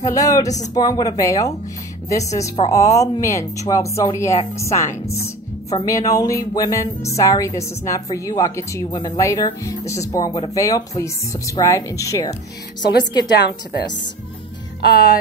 Hello, this is Born with a Veil. This is for all men, 12 zodiac signs. For men only, women, sorry, this is not for you. I'll get to you women later. This is Born with a Veil. Please subscribe and share. So let's get down to this.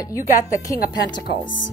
You got the King of Pentacles.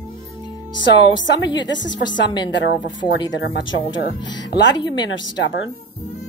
So some of you, this is for some men that are over 40 that are much older. A lot of you men are stubborn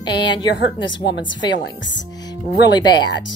and you're hurting this woman's feelings really bad.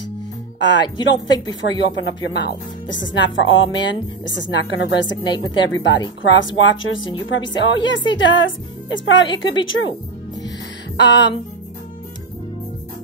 You don't think before you open up your mouth. This is not for all men. This is not going to resonate with everybody. Cross watchers, and you probably say, oh, yes, he does. It could be true.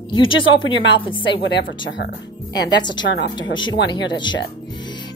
You just open your mouth and say whatever to her. And that's a turnoff to her. She don't want to hear that shit.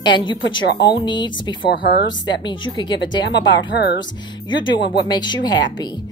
And you put your own needs before hers. That means you could give a damn about hers. You're doing what makes you happy.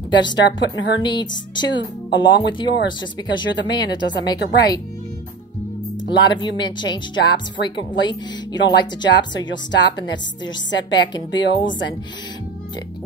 You better start putting her needs too, along with yours. Just because you're the man, it doesn't make it right. A lot of you men change jobs frequently. You don't like the job, so you'll stop, and there's setback in bills and,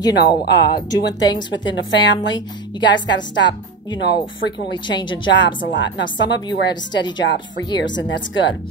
you know, doing things within the family. You guys got to stop, you know, frequently changing jobs a lot. Now, some of you are at a steady job for years, and that's good.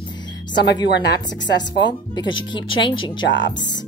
Some of you are not successful because you keep changing jobs.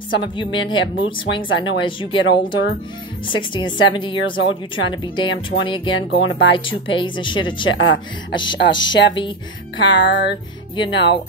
Some of you men have mood swings. I know as you get older, 60 and 70 years old, you're trying to be damn 20 again, going to buy toupees and shit, a Chevy car, you know,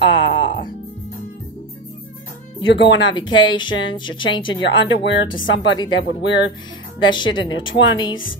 you're going on vacations, you're changing your underwear to somebody that would wear that shit in their 20s.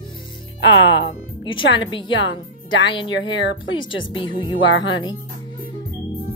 You're trying to be young, dyeing your hair. Please just be who you are, honey,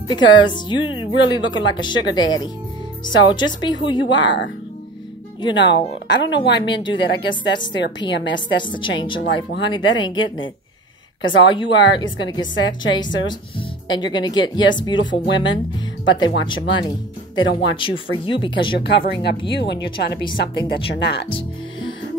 because you really looking like a sugar daddy. So just be who you are. You know, I don't know why men do that. I guess that's their PMS. That's the change of life. Well, honey, that ain't getting it. Because all you are is going to get sack chasers. And you're going to get, yes, beautiful women. But they want your money. They don't want you for you because you're covering up you and you're trying to be something that you're not.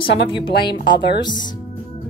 Some of you blame others.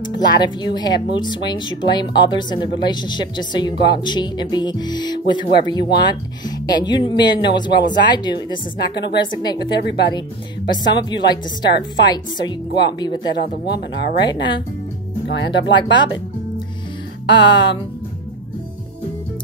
A lot of you have mood swings. You blame others in the relationship just so you can go out and cheat and be with whoever you want. And you men know as well as I do, this is not going to resonate with everybody. But some of you like to start fights so you can go out and be with that other woman. All right now. You're going to end up like Bobbit.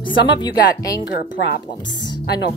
Some of you got anger problems. I know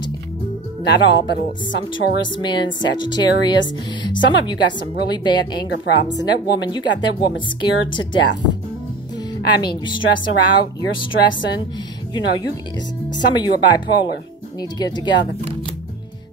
not all, but some Taurus men, Sagittarius. Some of you got some really bad anger problems. And that woman, you got that woman scared to death. I mean, you stress her out. You're stressing. You know, some of you are bipolar. You need to get it together.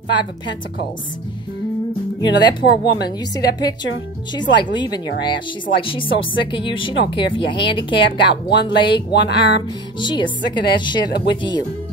5 of Pentacles. You know, that poor woman, you see that picture? She's like leaving your ass. She's so sick of you. She don't care if you're handicapped, got one leg, one arm. She is sick of that shit with you.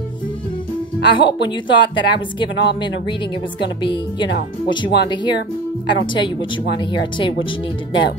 I hope when you thought that I was giving all men a reading, it was going to be, you know, what you wanted to hear. I don't tell you what you want to hear. I tell you what you need to know.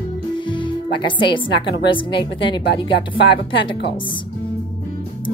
Like I say, it's not going to resonate with anybody. You got the 5 of Pentacles.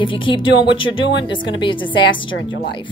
If you keep doing what you're doing, there's going to be a disaster in your life.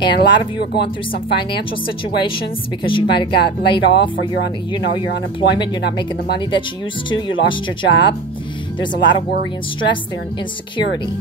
And a lot of you are going through some financial situations because you might have got laid off, or you're on, you know, you're unemployment. You're not making the money that you used to. You lost your job. There's a lot of worry and stress there and insecurity.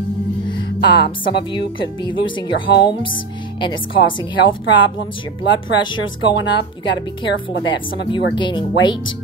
Some of you could be losing your homes, and it's causing health problems. Your blood pressure is going up. You got to be careful of that. Some of you are gaining weight.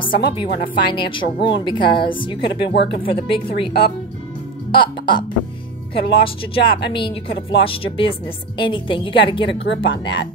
Some of you are in a financial ruin because you could have been working for the big 3 up. Could have lost your job. I mean, you could have lost your business, anything. You got to get a grip on that.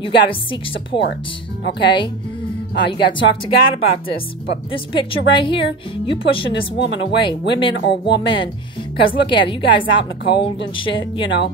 You got to seek support, okay? You got to talk to God about this. But this picture right here, you pushing this woman away, women or woman. Because look at it. You guys out in the cold and shit, you know.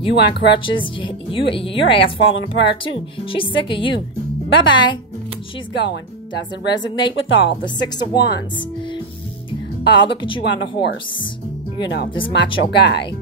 You on crutches. Your ass falling apart too. She's sick of you. Bye-bye. She's going. Doesn't resonate with all. The 6 of Wands. Look at you on the horse. You know, this macho guy.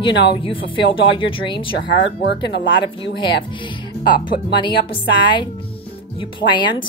You know, you fulfilled all your dreams. You're hardworking. A lot of you have put money up aside. You planned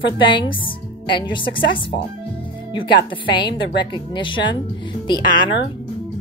for things, and you're successful. You've got the fame, the recognition, the honor.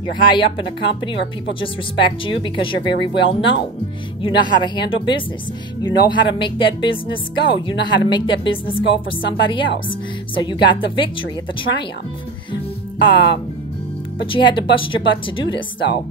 You're high up in a company, or people just respect you because you're very well known. You know how to handle business. You know how to make that business go. You know how to make that business go for somebody else. So you got the victory, the triumph. But you had to bust your butt to do this, though.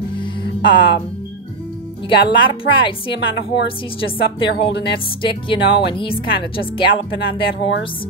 You got a lot of pride. See him on the horse. He's just up there holding that stick, you know, and he's kind of just galloping on that horse.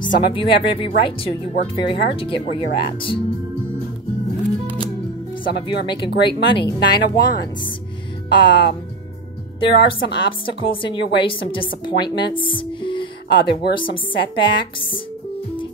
Some of you have every right to. You worked very hard to get where you're at. Some of you are making great money. 9 of Wands. There are some obstacles in your way, some disappointments. There were some setbacks.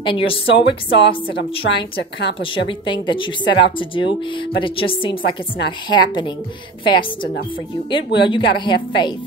And you're so exhausted. I'm trying to accomplish everything that you set out to do, but it just seems like it's not happening fast enough for you. It will. You got to have faith.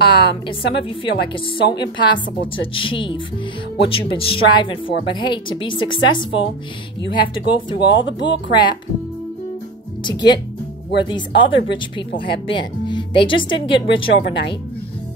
And some of you feel like it's so impossible to achieve what you've been striving for. But hey, to be successful, you have to go through all the bull crap to get where these other rich people have been. They just didn't get rich overnight.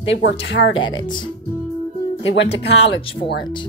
They worked hard at it. They went to college for it.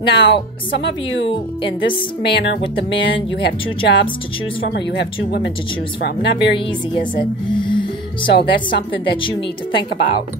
Now, some of you in this manner with the men, you have 2 jobs to choose from, or you have 2 women to choose from. Not very easy, is it? So that's something that you need to think about.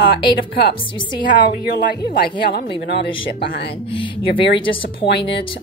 8 of Cups. You see how you're like, hell, I'm leaving all this shit behind. You're very disappointed.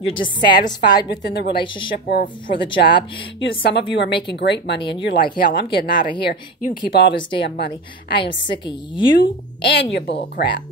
You're dissatisfied within the relationship or for the job. Some of you are making great money and you're like, hell, I'm getting out of here. You can keep all this damn money. I am sick of you and your bull crap.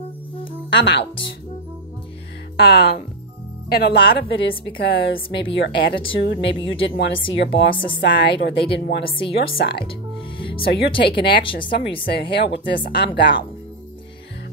I'm out. And a lot of it is because maybe your attitude, maybe you didn't want to see your boss's side or they didn't want to see your side. So you're taking action. Some of you say, hell with this, I'm gone.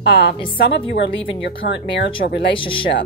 And some of you are leaving your current marriage or relationship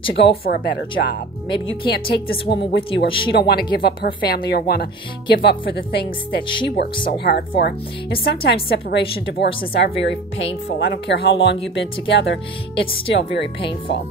to go for a better job. Maybe you can't take this woman with you, or she don't want to give up her family or want to give up for the things that she worked so hard for. And sometimes separation, divorces are very painful. I don't care how long you've been together, it's still very painful.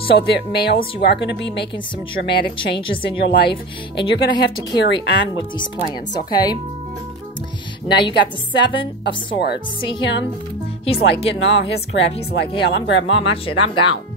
So the males, you are going to be making some dramatic changes in your life, and you're going to have to carry on with these plans, okay? Now you got the 7 of Swords. See him? He's like getting all his crap. He's like, hell, I'm grabbing all my shit. I'm gone.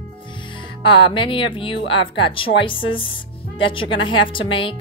Many of you have got choices that you're going to have to make.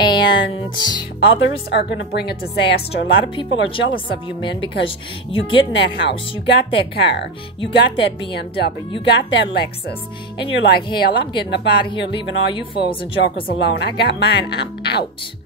And others are going to bring a disaster. A lot of people are jealous of you, men, because you get in that house, you got that car, you got that BMW, you got that Lexus, and you're like, hell, I'm getting up out of here, leaving all you fools and jokers alone. I got mine. I'm out.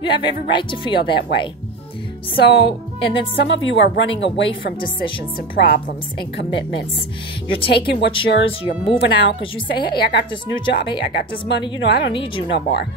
You have every right to feel that way. So, and then some of you are running away from decisions and problems and commitments. You're taking what's yours, you're moving out because you say, hey, I got this new job, hey, I got this money, you know, I don't need you no more.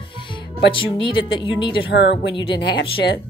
But you needed her when you didn't have shit.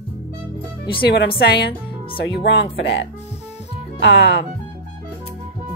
You see what I'm saying? So you're wrong for that.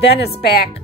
Then it's back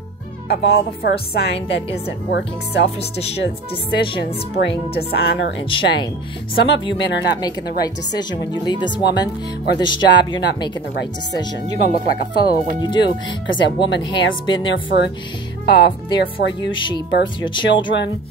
of all the first sign that isn't working. Selfish decisions bring dishonor and shame. Some of you men are not making the right decision. When you leave this woman or this job, you're not making the right decision. You're going to look like a fool when you do, because that woman has been there for you. She birthed your children.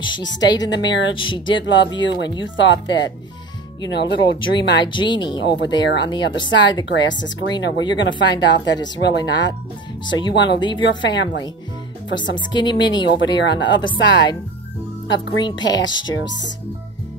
She stayed in the marriage. She did love you, and you thought that, you know, little dream-eyed genie over there on the other side, the grass is greener. Well, you're going to find out that it's really not. So you want to leave your family for some skinny mini over there on the other side of green pastures.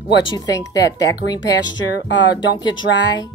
What, you think that green pasture don't get dry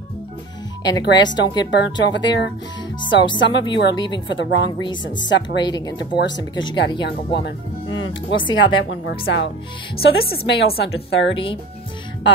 and the grass don't get burnt over there? So some of you are leaving for the wrong reasons, separating and divorcing because you got a younger woman. We'll see how that one works out. So this is males under 30.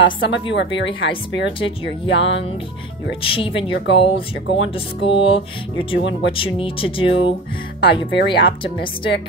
Some of you are very high-spirited. You're young. You're achieving your goals. You're going to school. You're doing what you need to do. You're very optimistic.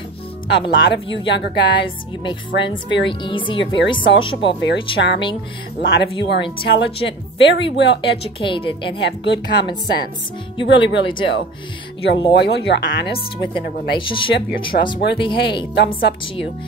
A lot of you younger guys, you make friends very easy. You're very sociable, very charming. A lot of you are intelligent, very well educated, and have good common sense. You really, really do. You're loyal. You're honest within a relationship. You're trustworthy. Hey, thumbs up to you.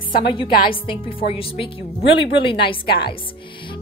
Some of you guys think before you speak. You really, really nice guys,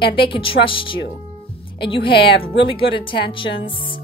and they can trust you, and you have really good intentions,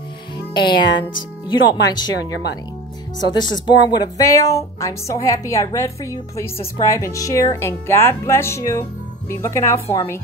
and you don't mind sharing your money. So this is Born with a Veil. I'm so happy I read for you. Please subscribe and share, and God bless you. Be looking out for me.